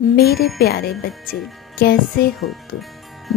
मेरे प्यारे बच्चे, कैसे हो तुम?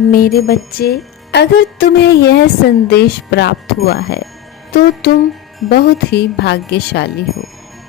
मेरे बच्चे, अगर तुम्हें यह संदेश प्राप्त हुआ है तो तुम बहुत ही भाग्यशाली हो,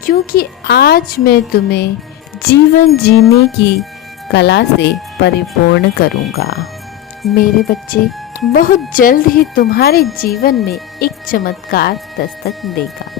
क्योंकि आज मैं तुम्हें जीवन जीने की कला से परिपूर्ण करूंगा। मेरे बच्चे, बहुत जल्द ही तुम्हारे जीवन में एक चमत्कार दस्तक देगा।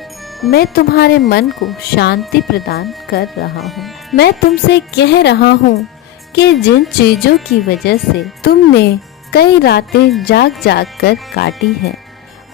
मैं तुम्हारे मन को शांति प्रदान कर रहा हूँ। मैं तुमसे कह रहा हूँ कि जिन चीजों की वजह से तुमने कई रातें जाग जाग कर काटी हैं,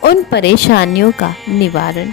उन परेशानियों का निवारण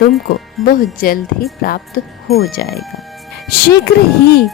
तुमको बहुत जल्द ही प्राप्त हो जाएगा। शीघ्र ही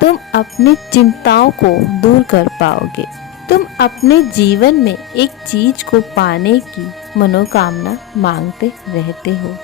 तुम अपनी चिंताओं को दूर कर पाओगे। तुम अपने जीवन में एक चीज को पाने की मनोकामना मांगते रहते हो,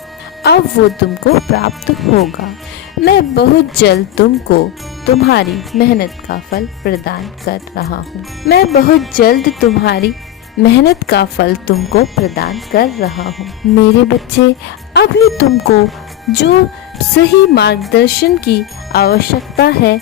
अब वो तुमको प्राप्त होगा। मैं बहुत जल्द तुमको तुम्हारी मेहनत का फल प्रदान कर रहा हूँ। मैं बहुत जल्द तुम्हारी मेहनत का फल तुमको प्रदान कर रहा हूँ। मेरे बच्चे, अभी तुमको जो सही मार्गदर्शन की आवश्यकता है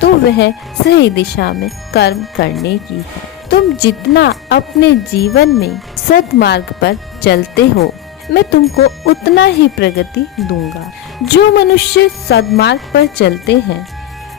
तो वह सही दिशा में कर्म करने की है। तुम जितना अपने जीवन में सद्मार्ग पर चलते हो, मैं तुमको उतना ही प्रगति दूंगा। जो मनुष्य सद्मार्ग पर चलते हैं,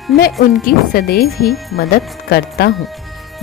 मैं उनकी सदैव ही मदद करता हूँ।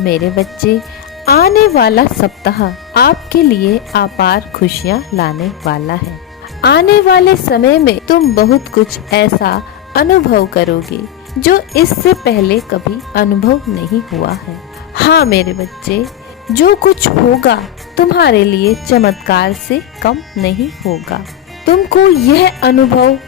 मेरे बच्चे, आने वाला सप्ताह आपके लिए अपार खुशियाँ लाने वाला है। आने वाले समय में तुम बहुत कुछ ऐसा अनुभव करोगे जो इससे पहले कभी अनुभव नहीं हुआ है। हाँ मेरे बच्चे, जो कुछ होगा तुम्हारे लिए चमत्कार से कम नहीं होगा। तुमको यह अनुभव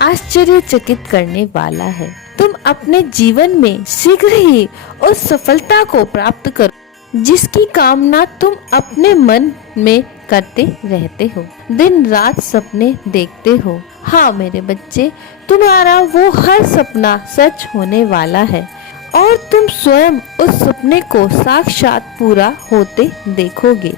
आश्चर्यचकित करने वाला है। तुम अपने जीवन में शीघ्र ही उस सफलता को प्राप्त करो जिसकी कामना तुम अपने मन में करते रहते हो, दिन रात सपने देखते हो। हाँ मेरे बच्चे, तुम्हारा वो हर सपना सच होने वाला है और तुम स्वयं उस सपने को साक्षात पूरा होते देखोगे।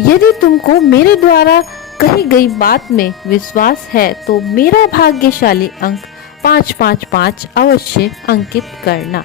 यदि तुमको मेरे द्वारा कही गई बात में विश्वास है तो मेरा भाग्यशाली अंक 555 अवश्य अंकित करना।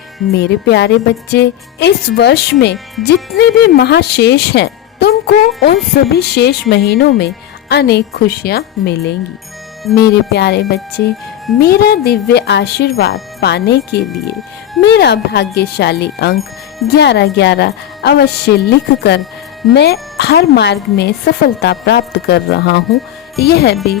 मेरे प्यारे बच्चे, इस वर्ष में जितने भी महाशेष हैं, तुमको उन सभी शेष महीनों में अनेक खुशियाँ मिलेंगी। मेरे प्यारे बच्चे, मेरा दिव्य आशीर्वाद पाने के लिए मेरा भाग्यशाली अंक 1111 अवश्य लिखकर मैं हर मार्ग में सफलता प्राप्त कर रहा हूँ, यह भी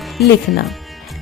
लिखना।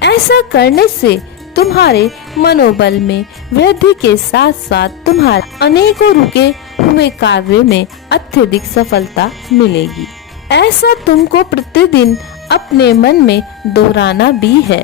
ऐसा करने से तुम्हारे मनोबल में वृद्धि के साथ साथ तुम्हारे अनेकों रुके हुए कार्य में अत्यधिक सफलता मिलेगी। ऐसा तुमको प्रतिदिन अपने मन में दोहराना भी है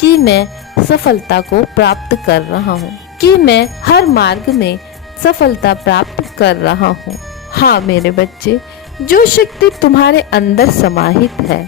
कि मैं सफलता को प्राप्त कर रहा हूँ, कि मैं हर मार्ग में सफलता प्राप्त कर रहा हूँ। हाँ मेरे बच्चे, जो शक्ति तुम्हारे अंदर समाहित है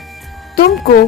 तुमको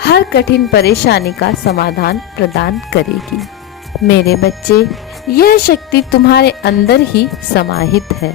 हर कठिन परेशानी का समाधान प्रदान करेगी। मेरे बच्चे, यह शक्ति तुम्हारे अंदर ही समाहित है।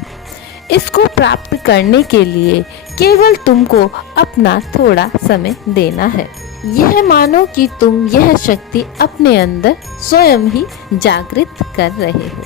इसको प्राप्त करने के लिए केवल तुमको अपना थोड़ा समय देना है। यह मानो कि तुम यह शक्ति अपने अंदर स्वयं ही जागृत कर रहे हो।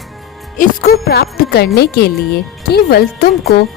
इसको प्राप्त करने के लिए केवल तुमको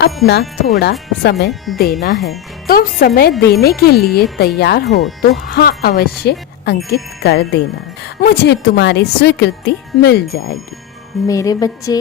अपना थोड़ा समय देना है। तुम समय देने के लिए तैयार हो तो हाँ अवश्य अंकित कर देना, मुझे तुम्हारी स्वीकृति मिल जाएगी। मेरे बच्चे,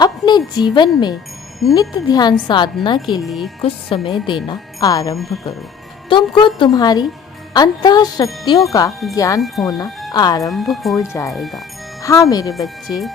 अपने जीवन में नित्य ध्यान साधना के लिए कुछ समय देना आरंभ करो। तुमको तुम्हारी अंतः शक्तियों का ज्ञान होना आरंभ हो जाएगा। हाँ मेरे बच्चे,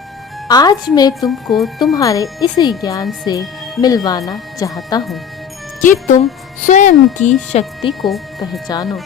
आज मैं तुमको तुम्हारे इसी ज्ञान से मिलवाना चाहता हूँ कि तुम स्वयं की शक्ति को पहचानो,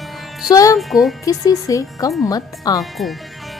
स्वयं को किसी से कम मत आंको,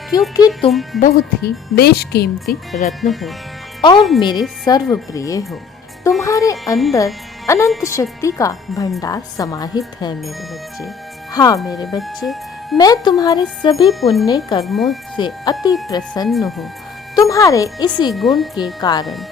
क्योंकि तुम बहुत ही बेशकीमती रत्न हो और मेरे सर्वप्रिय हो। तुम्हारे अंदर अनंत शक्ति का भंडार समाहित है मेरे बच्चे। हाँ मेरे बच्चे, मैं तुम्हारे सभी पुण्य कर्मों से अति प्रसन्न हूँ। तुम्हारे इसी गुण के कारण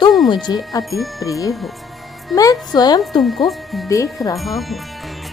तुम मुझे अति प्रिय हो। मैं स्वयं तुमको देख रहा हूँ।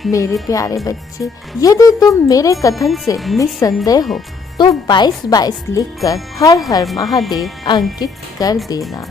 मेरे प्यारे बच्चे, यदि तुम मेरे कथन से निस्संदेह हो तो 22-22 लिखकर हर हर महादेव अंकित कर देना।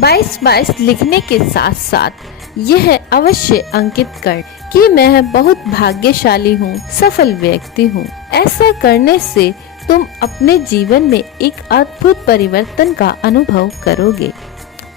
22-22 लिखने के साथ साथ यह अवश्य अंकित कर कि मैं बहुत भाग्यशाली हूँ, सफल व्यक्ति हूँ। ऐसा करने से तुम अपने जीवन में एक अद्भुत परिवर्तन का अनुभव करोगे।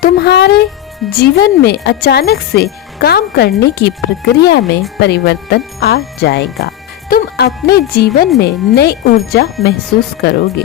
तुम्हारे जीवन में अचानक से काम करने की प्रक्रिया में परिवर्तन आ जाएगा। तुम अपने जीवन में नई ऊर्जा महसूस करोगे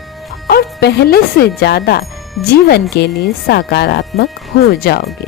और पहले से ज्यादा जीवन के लिए सकारात्मक हो जाओगे।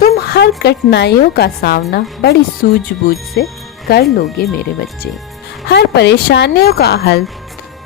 तुम हर कठिनाइयों का सामना बड़ी सूझबूझ से कर लोगे मेरे बच्चे। हर परेशानियों का हल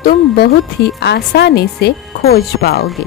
तुम बहुत ही आसानी से खोज पाओगे।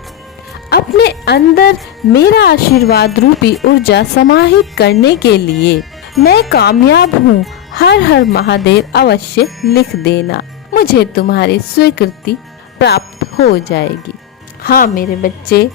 अपने अंदर मेरा आशीर्वाद रूपी ऊर्जा समाहित करने के लिए मैं कामयाब हूँ, हर हर महादेव अवश्य लिख देना। मुझे तुम्हारी स्वीकृति प्राप्त हो जाएगी। हाँ मेरे बच्चे,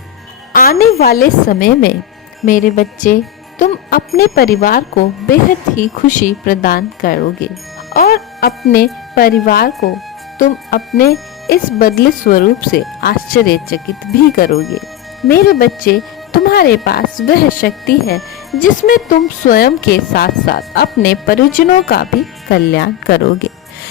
आने वाले समय में मेरे बच्चे तुम अपने परिवार को बेहद ही खुशी प्रदान करोगे और अपने परिवार को तुम अपने इस बदले स्वरूप से आश्चर्यचकित भी करोगे। मेरे बच्चे, तुम्हारे पास वह शक्ति है जिसमें तुम स्वयं के साथ साथ अपने परिजनों का भी कल्याण करोगे।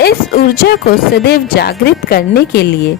इस ऊर्जा को सदैव जागृत करने के लिए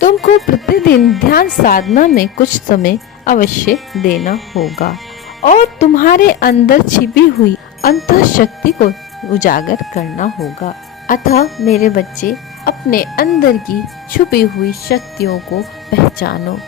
तुमको प्रतिदिन ध्यान साधना में कुछ समय अवश्य देना होगा और तुम्हारे अंदर छिपी हुई अंतः शक्ति को उजागर करना होगा। अतः मेरे बच्चे, अपने अंदर की छुपी हुई शक्तियों को पहचानो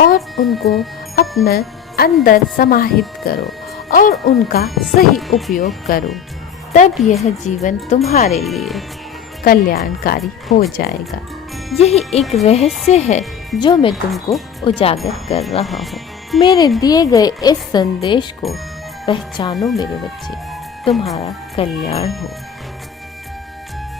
और उनको अपने अंदर समाहित करो और उनका सही उपयोग करो। तब यह जीवन तुम्हारे लिए कल्याणकारी हो जाएगा। यही एक रहस्य है जो मैं तुमको उजागर कर रहा हूँ। मेरे दिए गए इस संदेश को पहचानो मेरे बच्चे, तुम्हारा कल्याण हो।